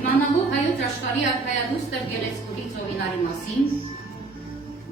Իմանալով հայոց աշխարհի արքայադուստր Գեղեցկուհի Ծովինարի մասին,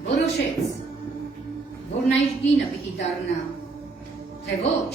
որոշեց, որ նա իր կինը պիտի դառնա, թե ոչ,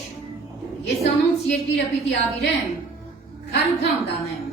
ես անոնց երկիրը պիտի ավիրեմ, քարուքան տանեմ։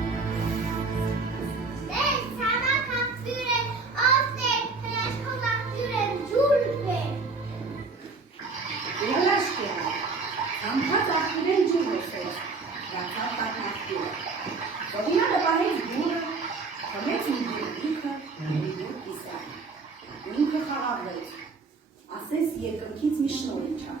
Ասես երկնքից մի շնորհ իջավ։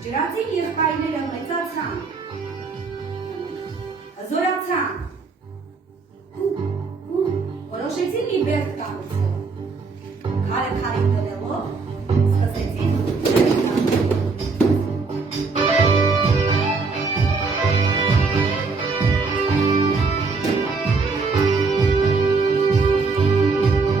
Ջրածին եղբայրները մեծացան, հզորացան, որոշեցին մի բերդ կառուցել, քարը քարին դնելով, սկսեցին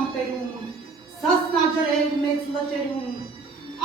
ամպերում, սասնաջրեր մեծ լճերում,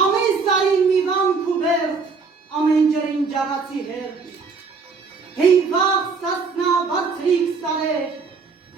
ամեն սարին մի վանք ու բերդ, ամեն ջրին ջաղացի հերդ, հեյվաղ սասնա բարձրիկ սարեր,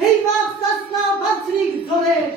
հեյվաղ սասնա բարձրիկ ձորեր,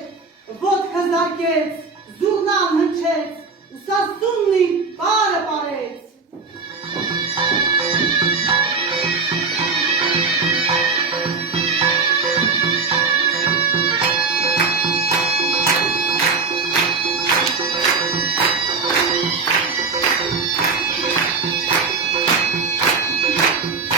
ոտքը զարկեց, զուռնան հնչեց, ու սասուննի պարը պարեց։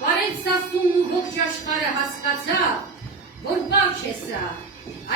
Վարեց սասունն ու ողջ աշխարհը հասկացավ, որ բաց է սա,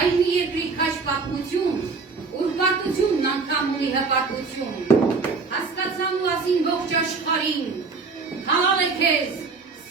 այլ մի երկրի քաջ պատմություն, ուր պատմությունն անգամ ունի հպատություն, հասկացան ու ասին ողջ աշխարհին, հալալ է քեզ,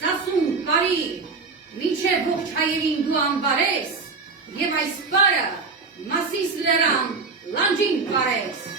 սասուն բարի, մինչև ողջ հայերին դու անբարես, եւ այս բարը Մասիս լերան լանջին բարես։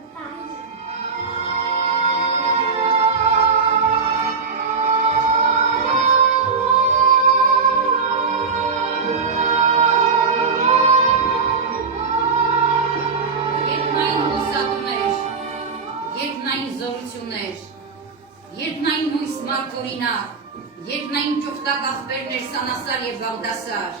երկնային հույս մարգորինակ, երկնային ճուղտակ աղբերներ Սանասար և Բաղդասար,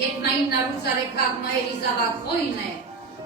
երկնային նարուց արեքակ մայերի զավակ խոյն է,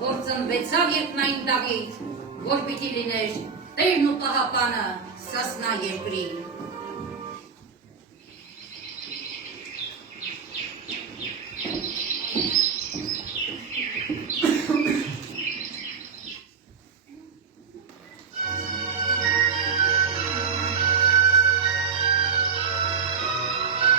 որ ծնվեցավ երկնային Դավիթ, որ պիտի լիներ տերն ու պահապանը Սասնա երկրի։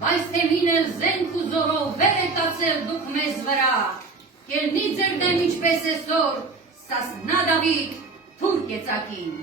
Բայց թե մինել զենք ու զորով վեր է տացել դուք մեզ վրա, կելնի ձեր դեմ ինչպես էսօր, Սասնա Դավիթ թուրք է ծակին։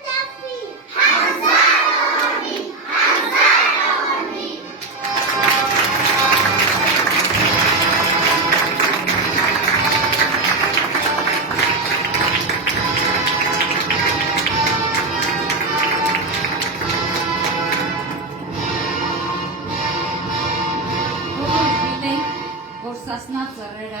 Սասնա ծռերը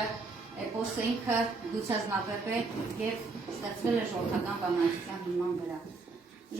էպոսը ինքը լուծազնապեպ է և ստեղծվել է ժողովրդական բանահյուսության հիման վրա։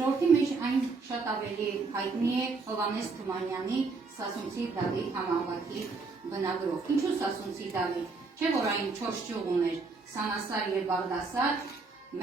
Ժողովրդի մեջ այն շատ ավելի հայտնի է Հովհաննես Թումանյանի Սասունցի Դավիթ համահավաքի բնագրով։ Ինչու Սասունցի Դավիթ, չէ որ այն 4 ճյուղ ուներ՝ Սանասար և Բաղդասար,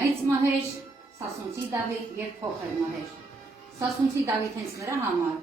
մեծ մհեր, Սասունցի Դավիթ և փոքր մհեր։ Սասունցի Դավիթ հենց նրա համար,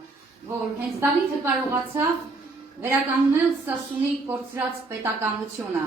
որ հենց Դավիթը կարողացավ վերականգնել Սասունի կորցրած պետականությունը,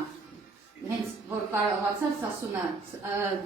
հենց որ կարողացավ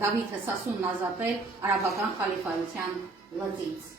Դավիթը Սասունն ազատել արաբական խալիֆայության լծից։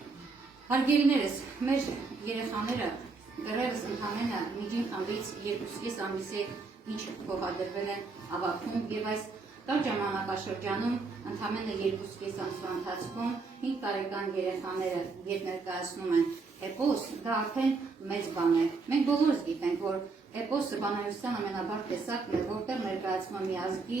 Հարգելիներս, մեր երեխաները դեռևս ընդամենը միջին ամսից 2.5 ամիսի ինչ փոխադրվել են ավագում և այս տար ժամանակաշրջանում ընդամենը 2.5 ամսվա ընթացքում 5 տարեկան երեխաները երբ ներկայացնում են էպոս, դա արդեն մեծ բան է։ Մենք բոլորս գիտենք, որ էպոսը բանահյուսության ամենաբարդ տեսակն է, որտեղ ներկայացվում է մի ազգի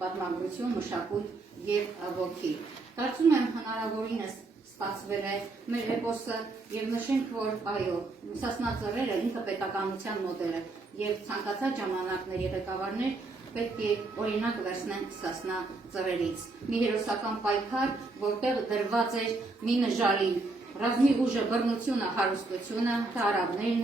պատմագրություն, մշակույթ և ոգի։ Կարծում եմ հնարավորինս ստացվել է մեր էպոսը և նշենք, որ այո, Սասնա ծռերը ինքը պետականության մոդել է և ցանկացած ժամանակների ղեկավարներ պետք է օրինակ վերցնեն Սասնա ծռերից։ Մի հերոսական պայքար, որտեղ դրված էր մի նժարին, ռազմի ուժը, բռնությունը, հարստությունը, դա արաբներն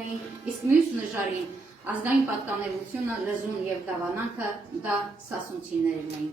էին, իսկ մյուս նժարին ազգային պատկանելությունը, լեզուն և դավանանքը, դա սասունցիներն էին։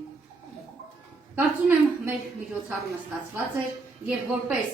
Կարծում եմ մեր միջոցառումը ստացված էր և որպես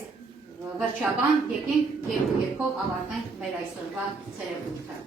վերջաբան եկենք երկու երգով ավարտենք մեր այսօրվա ցերեկույթը։